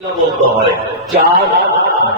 বলতে হয়, 4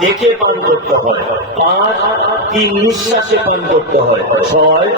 দেখে পান করতে হয়, 5 3 নিঃশ্বাসে পান করতে হয়, 6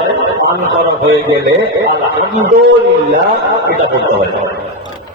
পান করা হয়ে গেলে আলহামদুলিল্লাহ এটা বলতে হয়।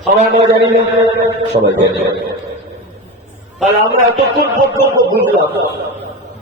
সবাই আমরা জানি না? সবাই জানি। তাহলে আমরা এতক্ষণ পর্যন্ত বুঝলাম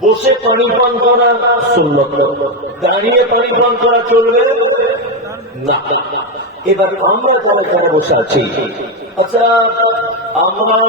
বসে পানি পান করা সুন্নত, দাঁড়িয়ে পানি পান করা চলবে না। এবার আমরা যারা এখানে বসে আছি, আচ্ছা আমরা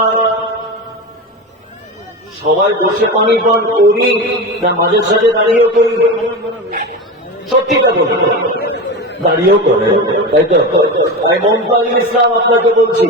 সবাই বসে পানি পান করি না মাঝে সাথে দাঁড়িয়েও করি? সত্যিটা করি, দাঁড়িয়েও করে, তাই তো? তাই মমতাজ ইসলাম আপনাকে বলছি,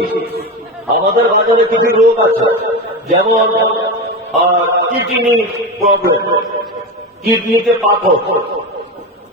আমাদের বাজারে কিছু রোগ আছে, যেমন কিডনি প্রবলেম, কিডনিতে পাথর,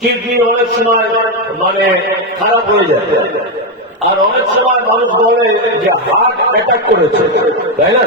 কিডনি অনেক সময় মানে খারাপ হয়ে যায়, আর অনেক সময় মানুষ বলে যে হার্ট অ্যাটাক করেছে, তাই না?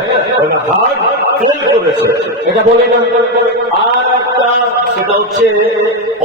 হার্ট ফেল করেছে, এটা বলে না। আর একটা সেটা হচ্ছে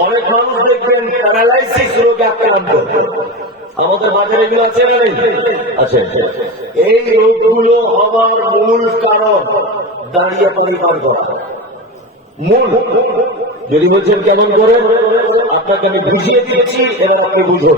অনেক মানুষ দেখবেন প্যারালাইসিস রোগে আক্রান্ত, আমাদের বাজারে এগুলো আছে না? নেই? আছে। এই রোগগুলো হওয়ার মূল কারণ দাঁড়িয়ে পানি পান করা। মূল যদি বলছেন কেমন করে, আপনাকে আমি বুঝিয়ে দিয়েছি, এবার আপনি বুঝুন।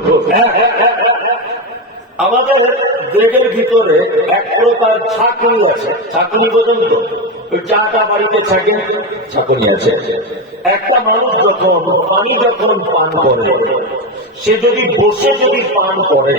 আমাদের দেহের ভিতরে এক প্রকার ছাঁকনি আছে, ছাঁকনি পর্যন্ত ওই চাটা বাড়িতে ছাঁকে, ছাঁকনি আছে। একটা মানুষ যখন পান করে, সে যদি বসে পান করে,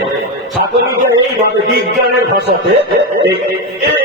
ছাঁকনিটা এইভাবে বিজ্ঞানের ভাষাতে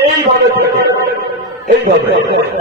এইভাবে থাকে, এইভাবে।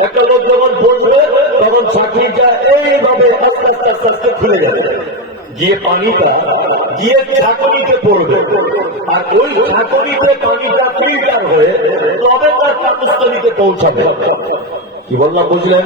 একটা লোক যখন বসবে তখন ছাঁকনিটা এইভাবে আস্তে আস্তে আস্তে আস্তে খুলে যাবে, গিয়ে পানিটা গিয়ে ছাঁকনিতে পড়বে, আর ওই ছাঁকনিতে পানিটা ফিল্টার হয়ে তবে তার পাকস্থলীতে পৌঁছাবে। কি বললাম বুঝলেন?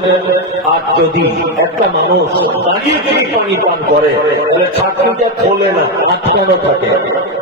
আর যদি একটা মানুষ দাঁড়িয়ে পানি পান করে, তাহলে ছাঁকনিটা খোলে না, আটকানো থাকে,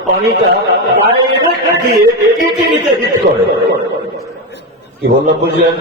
পানিটা ডাইরেক্ট দিয়ে কিডনিতে হিট করে। কি বললাম বুঝলেন?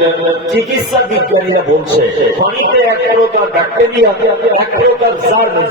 চিকিৎসা বিজ্ঞানীরা বলছে পানিতে এক প্রকার ব্যাকটেরিয়া, এক প্রকার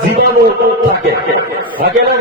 জীবাণু থাকে, থাকে না?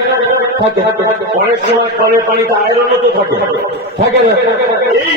থাকে। অনেক সময় কলের পানিতে আয়রনও তো থাকে, থাকে না? এই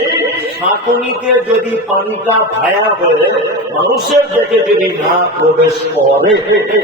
ছাঁকনিতে যদি পানিটা ভায়া হয়ে মানুষের দেখে যদি না প্রবেশ করে,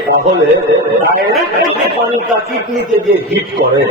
তাহলে ডাইরেক্ট যদি পানিটা কিডনিতে গিয়ে হিট করে,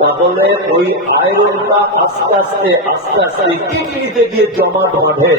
তাহলে ওই আয়রনটা আস্তে আস্তে আস্তে আস্তে কিডনিতে গিয়ে জমা বাঁধে,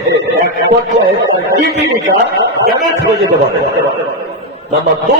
এক পর্যায়ে কিডনিটা ড্যামেজ হয়ে যেতে পারে। নাম্বার 2,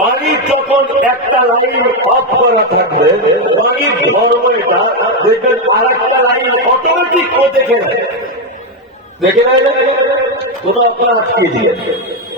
পানি যখন একটা লাইন অফ করা থাকবে, পানির ধর্ম এটা দেখবেন আর একটা লাইন অটোমেটিক ও দেখে নেয়, দেখে নেয় না? কোথাও আপনার আটকে দিয়ে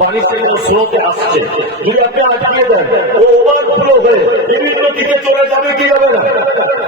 পানি থেকে স্রোতে আসছে, যদি আপনি আটকিয়ে দেন, ও ওভারফ্লো হয়ে বিভিন্ন দিকে চলে যাবে কি যাবে না?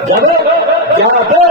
যাবে, যাবে।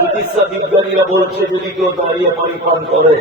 চিকিৎসা বিজ্ঞানীরা বলছে যদি কেউ দাঁড়িয়ে পানি পান করে,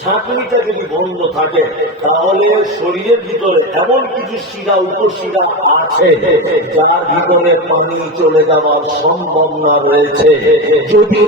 ছাঁকনিটা যদি বন্ধ থাকে, তাহলে শরীরের ভিতরে এমন কিছু শিরা উপশিরা আছে যার ভিতরে পানি চলে যাওয়ার সম্ভাবনা রয়েছে। যদি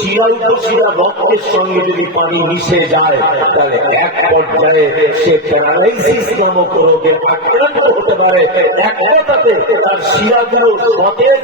শিরা উপশিরা রক্তের সঙ্গে যদি পানি মিশে যায়, তাহলে এক পর্যায়ে সে প্যারালাইসিস নামক রোগে আক্রান্ত হতে পারে। এক কথাতে তার শিরাগুলো সতেজ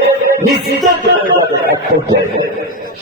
নিশ্চিত হয়ে যাবে এক পর্যায়ে,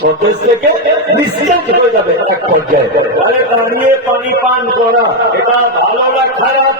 সতেজ থেকে নিশ্চিত হয়ে যাবে এক পর্যায়ে। তাহলে দাঁড়িয়ে পানি পান করা এটা ভালো না খারাপ?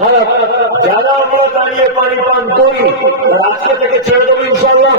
খারাপ। যারা আমরা দাঁড়িয়ে পানি পান করি, আজকে থেকে ছেড়ে দেবো ইনশাআল্লাহ।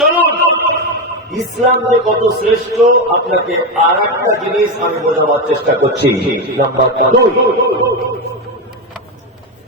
চলুন, ইসলাম যে কত শ্রেষ্ঠ আপনাকে আর একটা জিনিস আমি বোঝাবার চেষ্টা করছি। নাম্বার 2,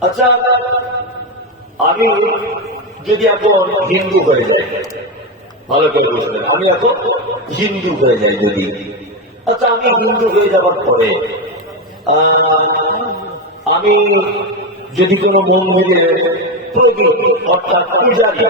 আচ্ছা আমি যদি এখন হিন্দু হয়ে যাই, ভালো করে বুঝলেন, আমি এখন হিন্দু হয়ে যাই যদি, আচ্ছা আমি হিন্দু হয়ে যাবার পরে আমি যদি কোনো মন্দিরে পুরোহিত অর্থাৎ পূজারী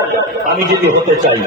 আমি যদি হতে চাই,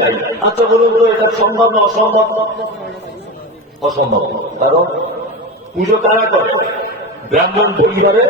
আচ্ছা বলুন তো এটা সম্ভব না অসম্ভব? অসম্ভব। কারণ পুজো কারা করে? ব্রাহ্মণ পরিবারে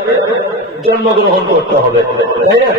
জন্মগ্রহণ করতে হবে, তাই না?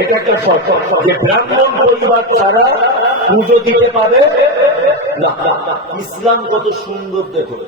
এটা একটা শর্ত যে ব্রাহ্মণ পরিবার ছাড়া পুজো দিতে পারে না। ইসলাম কত সুন্দর দেখুন,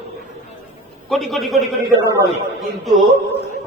কোটি কোটি কোটি কোটি টাকার মালিক, কিন্তু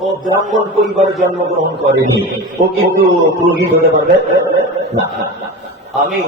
ও ব্রাহ্মণ পরিবারে জন্মগ্রহণ করেনি, ও কিন্তু পুরোহিত হতে পারবে না। আমি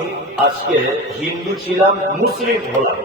আজকে হিন্দু ছিলাম, মুসলিম হলাম।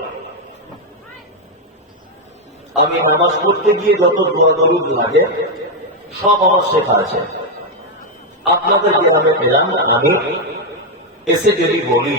আমি নামাজ পড়তে গিয়ে যত দোয়া দরুদ লাগে সব আমার শেখা আছে। আপনাদের গ্রামে পেলাম, আমি এসে যদি বলি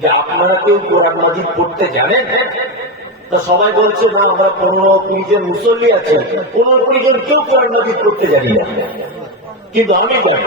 যে আপনারা কেউ কোরআন মাজিদ পড়তে জানেন, তা সবাই বলছে না, আমরা 15-20 জন মুসল্লি আছে, 15-20 জন কেউ কোরআন মাজিদ পড়তে জানি না। কিন্তু আমি জানি,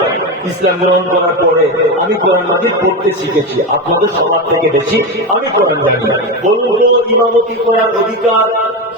ইসলাম গ্রহণ করার পরে আমি কোরআন মাজিদ পড়তে শিখেছি। আপনাদের সবার থেকে বেশি আমি কোরআন জানি। বলুন তো, ইমামতি করার অধিকার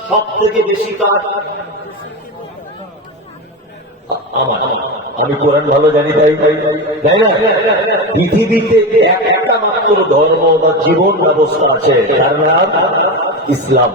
সব থেকে বেশি কার? আমার। আমি কোরআন ভালো জানি, তাই না? পৃথিবীতে একটা মাত্র ধর্ম বা জীবন ব্যবস্থা আছে, তার নাম ইসলাম।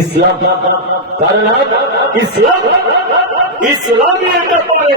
ইসলাম তার নাম ইসলাম। ইসলামই এটা পড়ে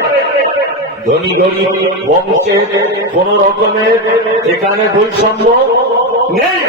ধনী গরিব বংশে কোন রকমের এখানে বৈষম্য নেই।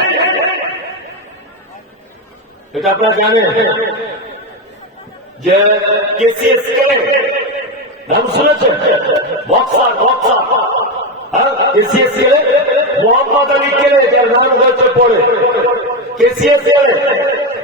এটা আপনারা জানেন যে কেসিএস কে নাম শুনেছেন? বক্সার কেসিএস কে মোহাম্মদ আলী কে, যার নাম হয়েছে পড়ে কেসিএস কে।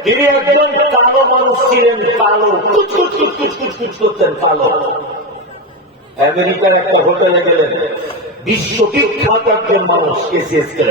তিনি একজন কালো মানুষ ছিলেন, কালো, কুচকুচ করতেন, কালো। আমেরিকার একটা হোটেলে গেলেন, বিশ্ববিখ্যাত একজন মানুষ কেসিএস কে।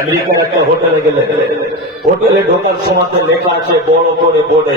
আমেরিকার একটা হোটেলে গেলেন, হোটেলে ঢোকার সময় লেখা আছে বড় করে বোর্ডে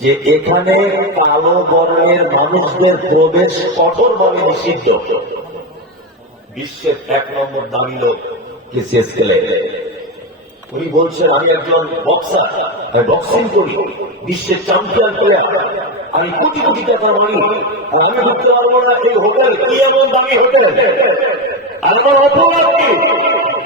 যে এখানে কালো বর্ণের মানুষদের প্রবেশ কঠোরভাবে নিষিদ্ধ। বিশ্বের 1 নম্বর দামি লোক কেসিএস কে। উনি বলছেন, আমি একজন বক্সার, আমি বক্সিং করি, বিশ্বের চ্যাম্পিয়ন প্লেয়ার, আমি কোটি কোটি টাকা মারি, আর আমি ঢুকতে পারবো না এই হোটেল? কি এমন দামি হোটেল? আর আমার অপরাধ কি?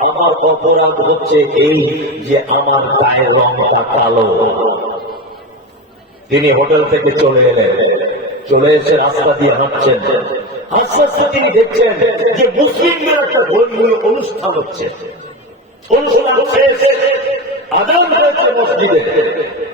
আমার অপরাধ হচ্ছে এই যে আমার গায়ের রংটা কালো। তিনি হোটেল থেকে চলে এলেন, চলে এসে রাস্তা দিয়ে হাঁটছেন। আস্তে আস্তে তিনি দেখছেন যে মুসলিমদের একটা ধর্মীয় অনুষ্ঠান হচ্ছে। অনুষ্ঠান শেষে আযান হয়েছে মসজিদে,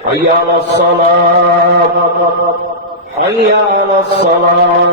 হাইয়া আলাস সালাত, হাইয়া আলাস সালাত।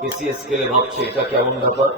কেসিএস কে ভাবছে এটা কেমন ব্যাপার?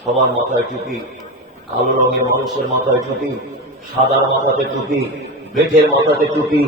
সবার মাথায় টুপি, কালো রঙের মানুষের মাথায় টুপি, সাদার মাথাতে টুপি, বেঠের মাথাতে টুপি,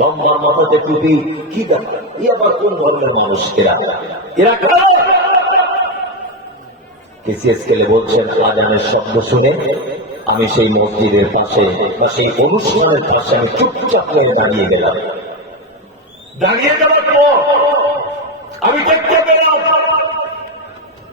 লম্বার মাথাতে টুপি, কি ব্যাপার? এই আবার কোন ধর্মের মানুষ এরা? কেসিএস কে বলছেন, আজানের শব্দ শুনে আমি সেই মসজিদের পাশে বা সেই অনুষ্ঠানের পাশে আমি চুপচাপ হয়ে দাঁড়িয়ে গেলাম। দাঁড়িয়ে যাওয়ার পর আমি দেখতে পেলাম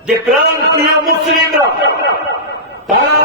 যে প্রাণ প্রিয় মুসলিমরা তারা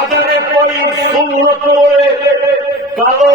আজানের পরই সুন্নত পড়ে কালো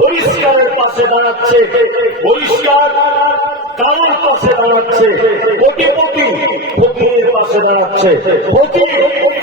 পরিষ্কারের পাশে দাঁড়াচ্ছে, পরিষ্কার কালোর পাশে দাঁড়াচ্ছে, কোটিপতি ফকিরের পাশে দাঁড়াচ্ছে, ফকির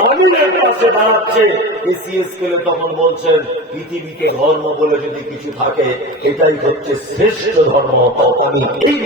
আমিরের পাশে দাঁড়াচ্ছে। কেসিএস কে তখন বলছেন, পৃথিবীতে ধর্ম বলে যদি কিছু থাকে এটাই হচ্ছে শ্রেষ্ঠ ধর্ম। আমি এই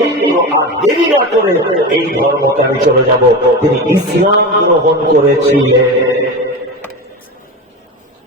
আর দেরি না করে এই ধর্মকে আমি চলে যাব। তিনি ইসলাম গ্রহণ করেছিলেন।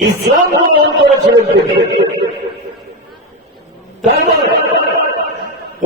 ইসলাম গ্রহণ করেছিলেন তিনি। তাই বলে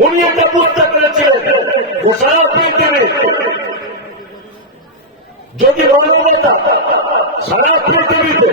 উনি এটা বুঝতে পেরেছিলেন সারা পৃথিবী যদি মানবতা সারা পৃথিবীতে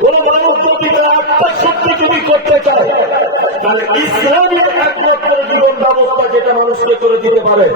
কোন মানুষ যদি আত্মশক্তি যদি করতে চায়, তাহলে ইসলামী একমাত্র জীবন ব্যবস্থা যেটা মানুষকে করে দিতে পারে।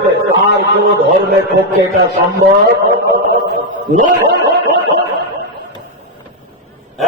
আর কোন ধর্মের পক্ষে এটা সম্ভব নয়।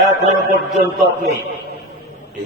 এখন পর্যন্ত আপনি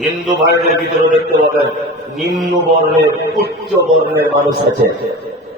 হিন্দু ভাইদের ভিতরে দেখতে পাবেন নিম্ন বর্ণের উচ্চ বর্ণের মানুষ আছে,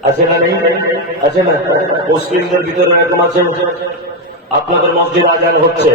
আছে না? নেই? আছে না? মুসলিমদের ভিতরে এরকম আছে। আপনাদের মসজিদ আজান হচ্ছে,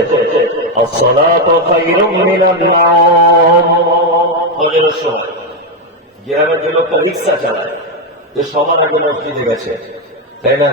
আসসালাতু খায়রুম মিনান নাওম, ফজরের সময় গ্রামের যে লোকটা রিক্সা চালায়, যে সবার আগে মসজিদে গেছে, তাই না?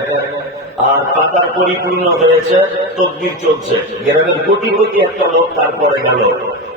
আর পাতার পরিপূর্ণ হয়েছে, তকবীর চলছে, গ্রামের কোটিপতি একটা লোক তারপরে গেল,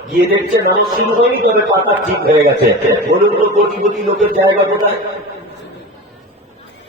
গিয়ে দেখছে নামাজ শুরু হয়নি, তবে পাতা ঠিক হয়ে গেছে। বলুন তো কোটিপতি লোকের জায়গা কোথায়?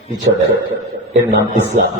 পিছনে। এর নাম ইসলাম।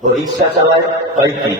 তো রিক্সা চালায় তাই কি,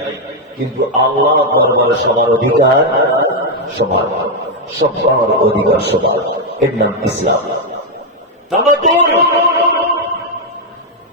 কিন্তু আল্লাহ দরবারে সবার অধিকার সমান, সবার অধিকার সমান। এর নাম ইসলাম।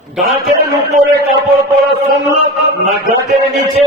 গাঁটের উপরে কাপড় পরা সুন্নাত না গাঁটের নিচে?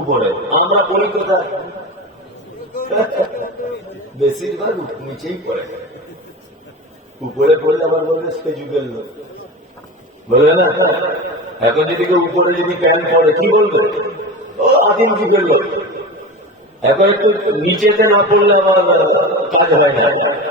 উপরে। আমরা বলি কোথায়? বেশিরভাগ নিচেই পড়ে। উপরে পড়লে আবার বলবে সে যুগের লোক, বলবে না? এখন যদি কেউ উপরে যদি প্যান্ট পরে কি বলবে? ও আদিম যুগের লোক। এখন একটু নিচেতে না পড়লে আমার কাজ হয় না,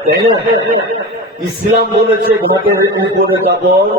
তাই না? ইসলাম বলেছে ঘাটের উপরে কাপড়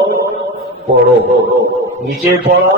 পরো, নিচে পড়া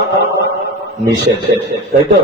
নিষেধ, তাই তো?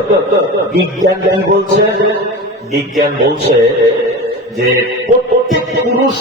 বিজ্ঞান কি বলছে? বিজ্ঞান বলছে যে প্রত্যেক পুরুষ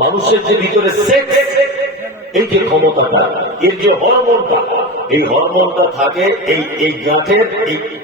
মানুষের যে ভিতরে সেক্স, এই যে ক্ষমতাটা, এর যে হরমোনটা, এই হরমোনটা থাকে এই গাঁটের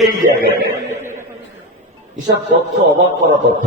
এই জায়গায়। এসব তথ্য অবাক করা তথ্য।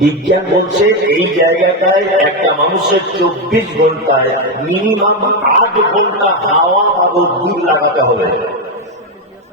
বিজ্ঞান বলছে এই জায়গাটায় একটা মানুষের 24 ঘন্টায় মিনিমাম 8 ঘন্টা হাওয়া বা রোদ্দুর লাগাতে হবে।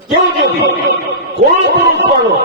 কেউ যদি কোন পুরুষ মানুষ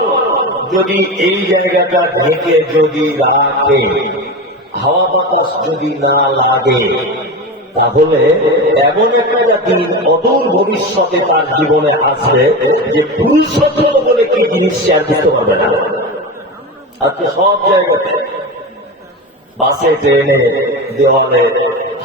যদি এই জায়গাটা ঢেকে যদি রাখে, হাওয়া বাতাস যদি না লাগে, তাহলে এমন একটা দিন অদূর ভবিষ্যতে তার জীবনে আসবে যে পুরুষত্ব বলে কি জিনিস সে আর বুঝতে পারবে না। আজকে সব জায়গাতে বাসে, ট্রেনে, দেওয়ালে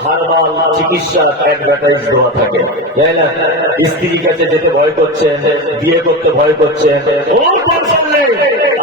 হারবাল চিকিৎসার অ্যাডভার্টাইজ দেওয়া থাকে, তাই না? স্ত্রীর কাছে যেতে ভয় করছেন, বিয়ে করতে ভয় করছেন,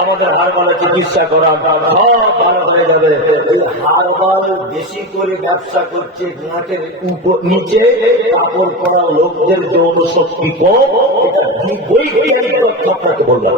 আমাদের হারবালের চিকিৎসা করা সব ভালো হয়ে যাবে। হারবাল বেশি করে ব্যবসা করছে ঘাটের নিচে কাপড় পরা লোকদের যৌন শক্তি কম। এটা বৈজ্ঞানিক তথ্য আপনাকে বললাম,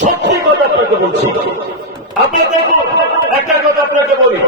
সত্যি কথা আপনাকে বলছি। আপনি দেখুন, একটা কথা আপনাকে বলি,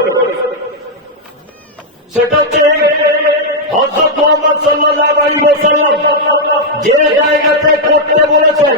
সেটা হচ্ছে হযরত মুহাম্মদ সাল্লাল্লাহু আলাইহি ওয়াসাল্লাম যে জায়গাতে করতে বলেছেন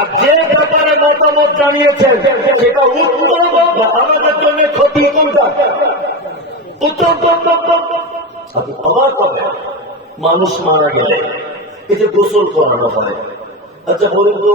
আর যে ব্যাপারে মতামত জানিয়েছেন, সেটা উত্তম বা আমাদের জন্য ক্ষতি কোনটা? উত্তম। আমার কথা, মানুষ মারা গেলে এই যে গোসল করানো হয়, আচ্ছা বলুন তো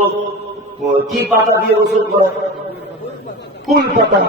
কি পাতা দিয়ে গোসল করা? কুল পাতা।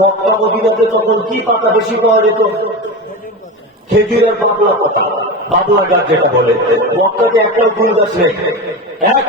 মক্কা মদিনাতে তখন কি পাতা বেশি পাওয়া যেত? খেজুরের বাবলা পাতা, বাবলা গাছ যেটা বলে। মক্কাতে একটাও ফুল গাছ নেই,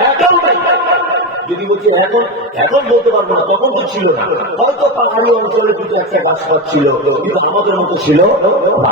একটাও নেই। যদি বলছি এখন বলতে পারবো না, তখন তো ছিল না। হয়তো পাহাড়ি অঞ্চলে দুটো একটা গাছ ছিল, কিন্তু আমাদের মতো ছিল না।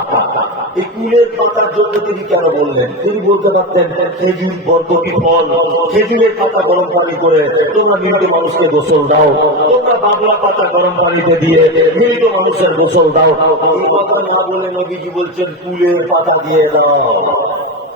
এই কুলের পাতার জন্য তিনি কেন বললেন? তিনি বলতে পারতেন খেজুর বরকতি ফল, খেজুরের পাতা গরম পানি করে তোমরা মৃত মানুষকে গোসল দাও, তোমরা বাবলা পাতা গরম পানিতে দিয়ে মৃত মানুষের গোসল দাও। এই কথা না বলে নবীজি বলছেন কুলের পাতা দিয়ে দাও।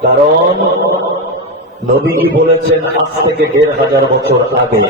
কারণ নবীজি বলেছেন আজ থেকে 1500 বছর আগে,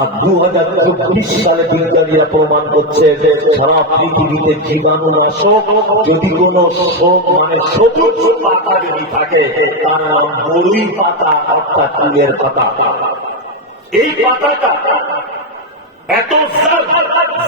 আর 2024 সালে বিজ্ঞানীরা প্রমাণ করছে সারা পৃথিবীতে জীবাণুনাশক যদি কোন সবুজ পাতা যদি থাকে, তার নাম বড়ই পাতা, অর্থাৎ কুলের পাতা। এই পাতাটা এত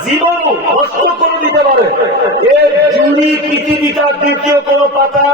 জীবাণু নষ্ট করে দিতে পারে, এর জুড়ি পৃথিবীটার দ্বিতীয় কোন পাতা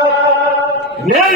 নেই।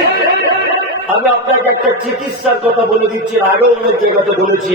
আমি আপনাকে একটা চিকিৎসার কথা বলে দিচ্ছি, আগেও অনেক জায়গাতে বলেছি।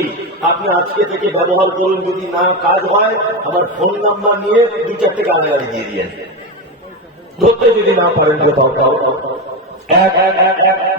আপনি আজকে থেকে ব্যবহার করুন, যদি না কাজ হয় আমার ফোন নাম্বার নিয়ে 2-4 গাড়ি দিয়ে দিয়েন। ধরতে যদি না পারেন কোথাও,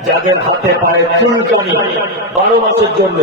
যাদের হাতে পায়ে চুলকানি 12 মাসের জন্য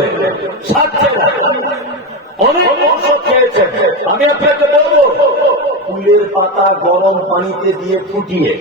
অনেক ঔষধ খেয়েছেন, আমি আপনাকে বলবো ফুলের পাতা গরম পানিতে দিয়ে ফুটিয়ে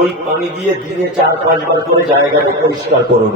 ওই পানি দিয়ে দিনে 4-5 বার করে জায়গাটা পরিষ্কার করুন।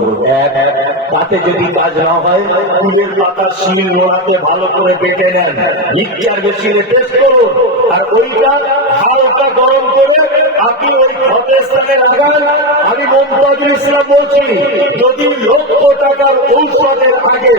তাতে যদি কাজ না হয়, ফুলের পাতা শিল নোড়াতে ভালো করে বেটে নেন, মিক্সচার মেশিনে টেস্ট করুন, আর ওইটা হালকা গরম করে আপনি ওই ক্ষতের স্থানে লাগান। আমি মমতাজুল ইসলাম বলছি, যদি 1,00,000 টাকার ঔষধের আগে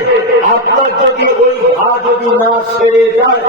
আপনার যদি ওই ঘা যদি না সেরে যায়,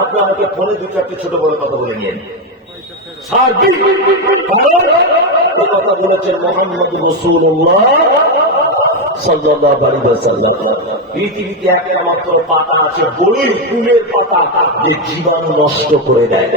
আপনি আমাকে ফোনে 2-4 ছোট বড় কথা বলে নিন। কথা বলেছেন মুহাম্মদ রাসূলুল্লাহ সাল্লাল্লাহু আলাইহি ওয়াসাল্লাম। পৃথিবীতে একটা মাত্র পাতা আছে, বড়ই ফুলের পাতা, যে জীবাণু নষ্ট করে দেয়,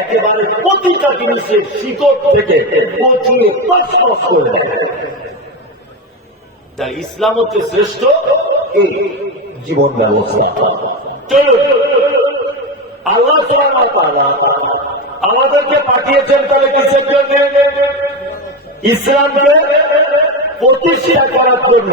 একেবারে প্রতিটা জিনিসের শিকড় থেকে পচিয়ে তছনছ করে দেয়। তাই ইসলাম হচ্ছে শ্রেষ্ঠ এই জীবন ব্যবস্থা। চলুন আল্লাহ সুবহানাহু ওয়া তাআলা আমাদেরকে পাঠিয়েছেন তাহলে কিসের জন্য? ইসলামকে প্রতিষ্ঠা করার জন্য।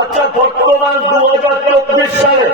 আচ্ছা, বর্তমান 2024 সালে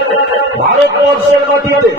ভারতবর্ষের মাটিতে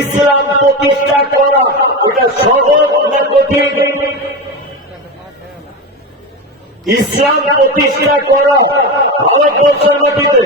ইসলাম প্রতিষ্ঠা করা এটা সহজ না কঠিন? ইসলাম প্রতিষ্ঠা করা ভারতবর্ষের মাটিতে